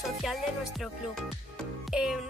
social de nuestro club.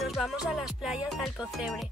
Nos vamos a las playas de Alcocebre.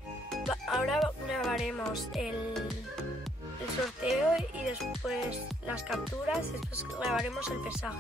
Ahora grabaremos el sorteo y después las capturas y después grabaremos el pesaje.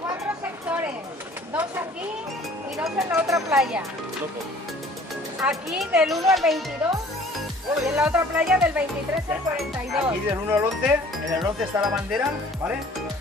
Cuatro sectores, dos aquí y dos en la otra playa. Aquí del 1 al 22 y en la otra playa del 23 al 42. Aquí del 1 al 11, en el 11 está la bandera, ¿vale?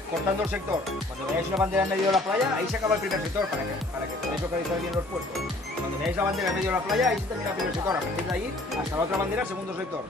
Cortando el sector. Cuando veáis una bandera en medio de la playa, ahí se acaba el primer sector, para que podáis localizar bien los puertos. Cuando veáis la bandera en medio de la playa, ahí se termina el primer sector. A partir de ahí, hasta la otra bandera, segundo sector.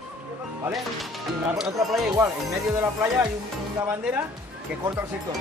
¿Vale? Y en la otra playa igual, en medio de la playa hay una bandera que corta el sector.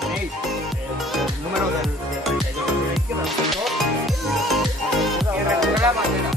Tenéis el número del 32 de la izquierda, el sector, y recorre la bandera.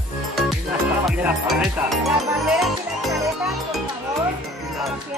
Las paletas. Las banderas y las caretas, por favor.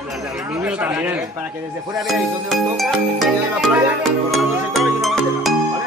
Las de aluminio también. Para que desde fuera veáis dónde os toca, en medio de la playa, cortando el sector y una bandera. ¿Vale?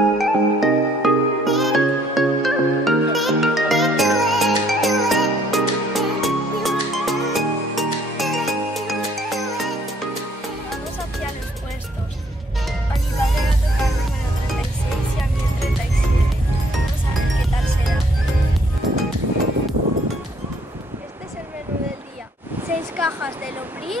Cajas de lombriz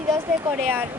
y 2 de coreano.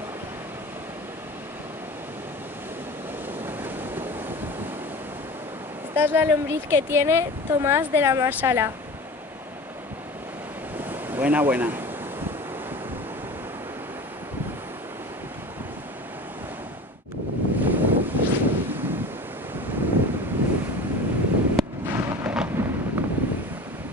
Esta es la lombriz que tiene Tomás de la Marsala. Buena, buena.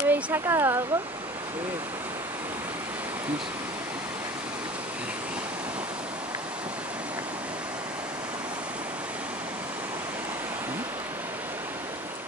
¿Habéis sacado algo?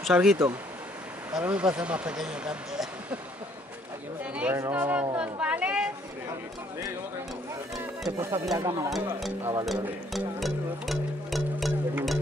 Un salguito. Ahora me parece más pequeño que antes. ¿Tenéis todos los vales? Te he puesto aquí la cámara. Ah, vale, vale.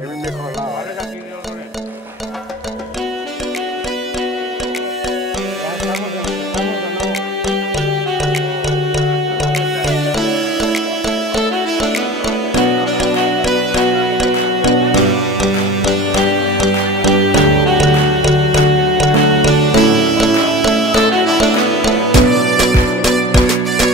Es mi mejor lado.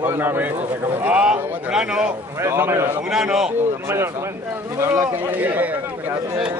Una vez. Una no. Una no.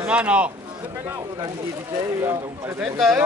Una no. 70, ¿eh?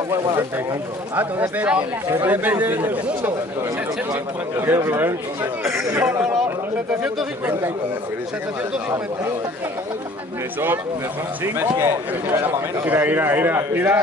Ah, todo depende del segundo. 750. 750. Eso, 5. Mira.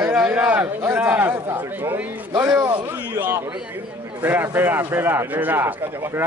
Dario. Espera,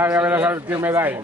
ya verás al tío Medai.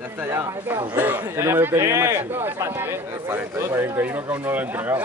Ya está, ya. ¿Qué número tenía Maxi? El 41 que aún no lo ha entregado.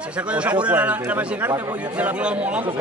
Si saco yo seguro la va a llegar, te voy a hacer la prueba molando.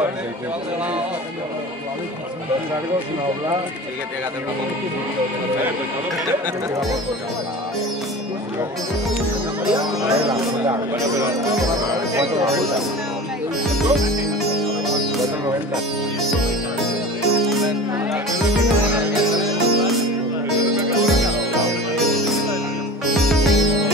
Salgo sin hablar. Sí, que te hagas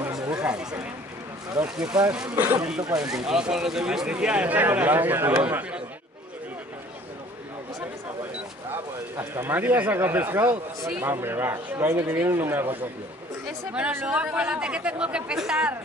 dibujan, no dibujan. 2 piezas, 145. ¿Hasta María saca pescado? Sí. Va, hombre, va. El año que viene no me hago socio. Bueno, luego acuérdate que tengo que pesar.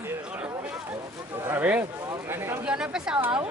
¿Otra vez? Yo no he pesado aún.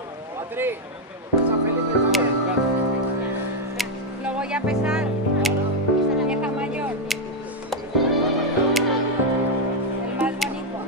Lo voy a pesar. La vieja mayor. El más bonito.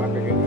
La pequeña.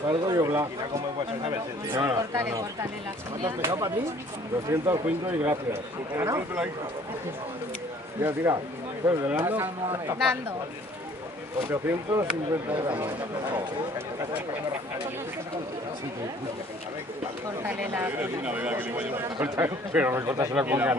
Salgo yo bla. Córtale las uñas. 205 y gracias. Tira, tira. Pues de dando. Dando. 850 gramos. Córtale la Pero recortasela con ganas.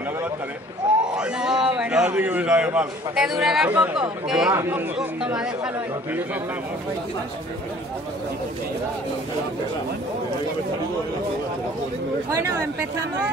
No, bueno. ¿Te durará poco? ¿Qué? Toma, déjalo ahí. Bueno, empezamos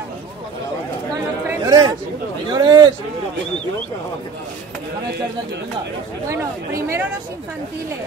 con los premios. Señores. Bueno, primero los infantiles.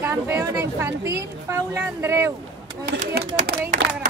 Campeona infantil Paula Andreu, con 130 gramos.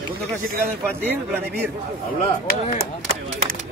Segundo clasificado infantil, Vladimir. Habla.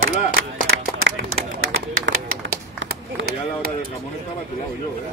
Habla. Ya a la hora del jamón estaba a tu lado yo, ¿eh?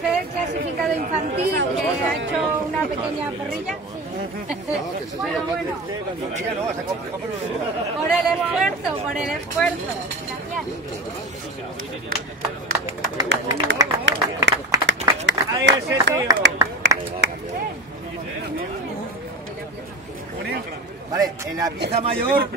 Ser clasificado infantil que ha hecho una pequeña porrilla. Bueno. Por el esfuerzo. ¡Ahí ese tío! la pieza mayor,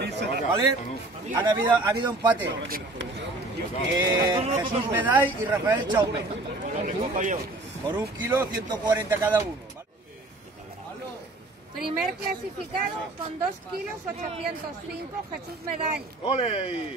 ¿vale? Ha habido empate. Jesús Meday y Rafael Chaume. Por 1 kilo, 140 cada uno. Primer clasificado con 2 kilos 805, Jesús Meday. ¡Ole!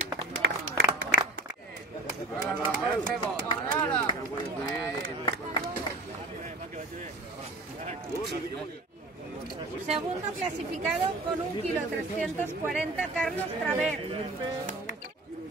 Segundo clasificado con 1 kilo 340, Carlos Traver.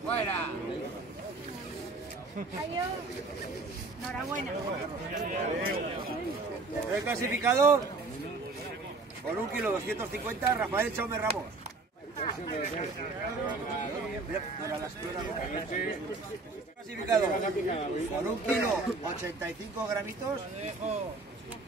¡Fuera! Adiós. Enhorabuena. El clasificado por 1 kilo 250, Rafael Chaume Ramos. Clasificado por 1 kilo 85 gramitos,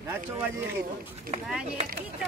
Nacho Vallejito. Vallejito.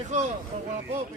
Hijo, con Guanapo.